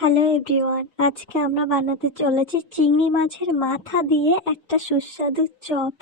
Hello everyone, আজকে আমরা বানাতে চলেছি চিংড়ি মাছের মাথা দিয়ে একটা সুস্বাদু চপ।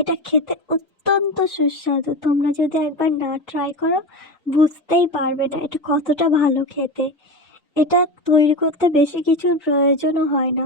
এটা খেতে অত্যন্ত সুস্বাদু। তোমরা যদি একবার না ট্রাই করো বুঝতেই পারবে না এটা কতটা ভালো খেতে। এটা তৈরি করতে বেশি কিছুর প্রয়োজনও হয় না।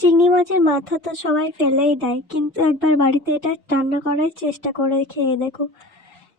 চিংড়ি মাছের মাথা তো সবাই ফেলেই দেয়, কিন্তু একবার বাড়িতে এটা রান্না করার চেষ্টা করে খেয়ে দেখো।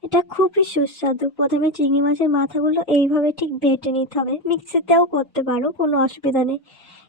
এটা খুবই সুস্বাদু। প্রথমে চিংড়ি মাছের মাথাগুলো এইভাবে ঠিক বেটে নিতে হবে। মিক্সিতেও করতে পারো, কোনো অসুবিধা নেই,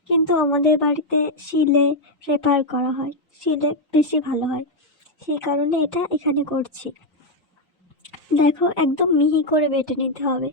কিন্তু আমাদের বাড়িতে শিলে প্রেফার করা হয়, শিলে বেশি ভালো হয়, সেই কারণে এটা এখানে করছি। দেখো একদম মিহি করে বেটে নিতে হবে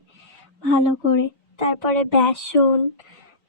ভালো করে। তারপরে বেসন,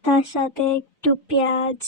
তার সাথে একটু পেঁয়াজ,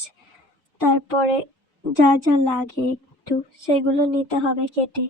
তারপরে যা যা লাগে একটু সেগুলো নিতে হবে কেটে।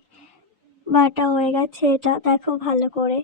বাটা হয়ে গেছে, এটা দেখো ভালো করে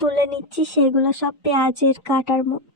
তুলে নিচ্ছি। সেগুলো সব পেঁয়াজের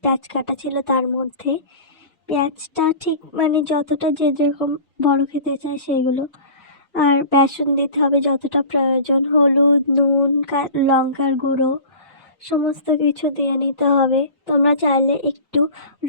পেঁয়াজ কাটা ছিল তার মধ্যে। পেঁয়াজটা ঠিক মানে যতটা যে যেরকম বড় খেতে চায় সেইগুলো। আর বেসন দিতে হবে যতটা প্রয়োজন, হলুদ, নুন, লঙ্কার গুঁড়ো সমস্ত কিছু দিয়ে নিতে হবে। তোমরা চাইলে একটু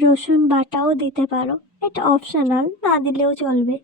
রসুন বাটাও দিতে পারো, এটা অপশনাল, না দিলেও চলবে।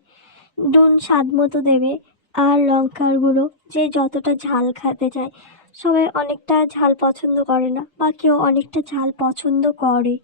নুন স্বাদ মতো দেবে। আর লঙ্কার গুঁড়ো যে যতটা ঝাল খেতে চায়, সবাই অনেকটা ঝাল পছন্দ করে না, বা কেউ অনেকটা ঝাল পছন্দ করে,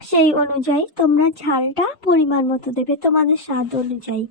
সেই অনুযায়ী তোমরা ঝালটা পরিমাণ মতো দেবে তোমাদের স্বাদ অনুযায়ী।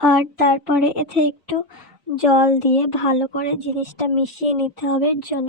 আর তারপরে এতে একটু জল দিয়ে ভালো করে জিনিসটা মিশিয়ে নিতে হবে, যেন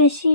বেশি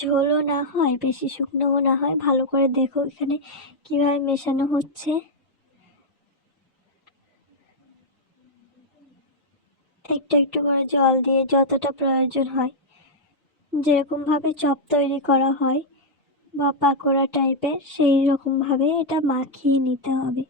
ঝোলও না হয় বেশি শুকনোও না হয়। ভালো করে দেখো এখানে কিভাবে মেশানো হচ্ছে। একটু একটু করে জল দিয়ে যতটা প্রয়োজন হয়, যেরকমভাবে চপ তৈরি করা হয় বা পাকোড়া টাইপের, সেই রকমভাবে এটা মাখিয়ে নিতে হবে।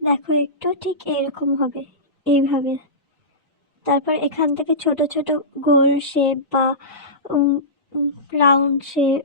দেখো একটু ঠিক এরকম হবে, এইভাবে। তারপর এখান থেকে ছোট ছোট গোল শেপ বা রাউন্ড শেপ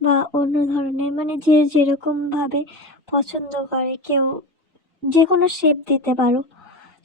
বা অন্য ধরনের, মানে যে যেরকমভাবে পছন্দ করে, কেউ যে কোনো শেপ দিতে পারো,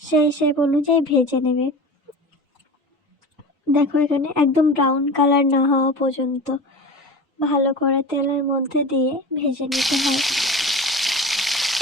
সেই শেপ অনুযায়ী ভেজে নেবে। দেখো এখানে একদম ব্রাউন কালার না হওয়া পর্যন্ত ভালো করে তেলের মধ্যে দিয়ে ভেজে নিতে হয়।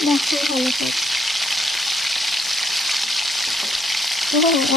দেখো ভালো করে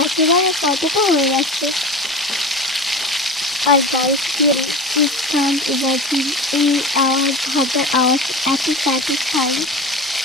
একেবারে কতটা হয়ে যাচ্ছে। আর গাইস স্থান ইমাজিন, এই আওয়াজ ভাজার আওয়াজ এত স্যাটিসফাইং,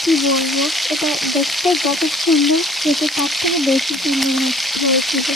কি বলবো। এটা দেখতে যত সুন্দর খেতে তার থেকে বেশি সুন্দর হয়েছিল।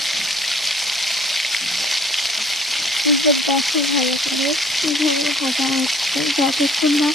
দেখো ভালো করে কীভাবে ভাজা হচ্ছে, যতক্ষণ না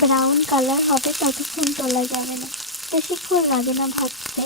ব্রাউন কালার হবে ততক্ষণ তোলা যাবে না, বেশিক্ষণ লাগে না ভাজতে।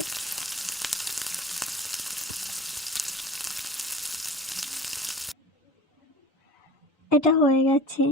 এটা হয়ে গেছে,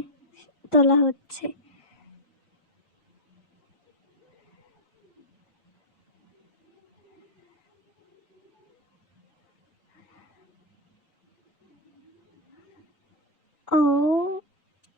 তোলা হচ্ছে। ও,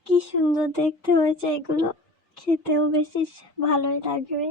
কি সুন্দর দেখতে হয়েছে এগুলো, খেতেও বেশি ভালোই লাগবে।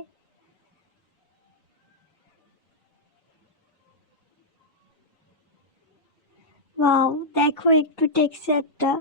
ওয়াও, দেখো একটু টেক্সচারটা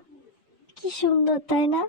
কি সুন্দর, তাই না?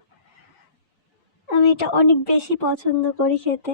আমি এটা অনেক বেশি পছন্দ করি খেতে।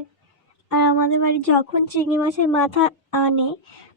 আর আমাদের বাড়ি যখন চিংড়ি মাছের মাথা আনে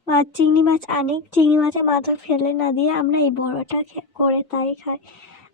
বা চিংড়ি মাছ আনে, চিংড়ি মাছের মাথা ফেলে না দিয়ে আমরা এই বড়াটা করে তাই খাই।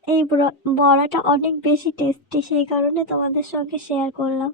এই বড়াটা অনেক বেশি টেস্টি, সেই কারণে তোমাদের সঙ্গে শেয়ার করলাম।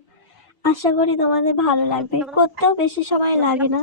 আশা করি তোমাদের ভালো লাগবে, করতেও বেশি সময় লাগে না।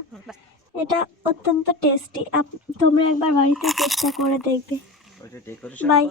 এটা অত্যন্ত টেস্টি, তোমরা একবার বাড়িতে চেষ্টা করে দেখবে। Bye,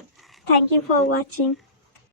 thank you for watching.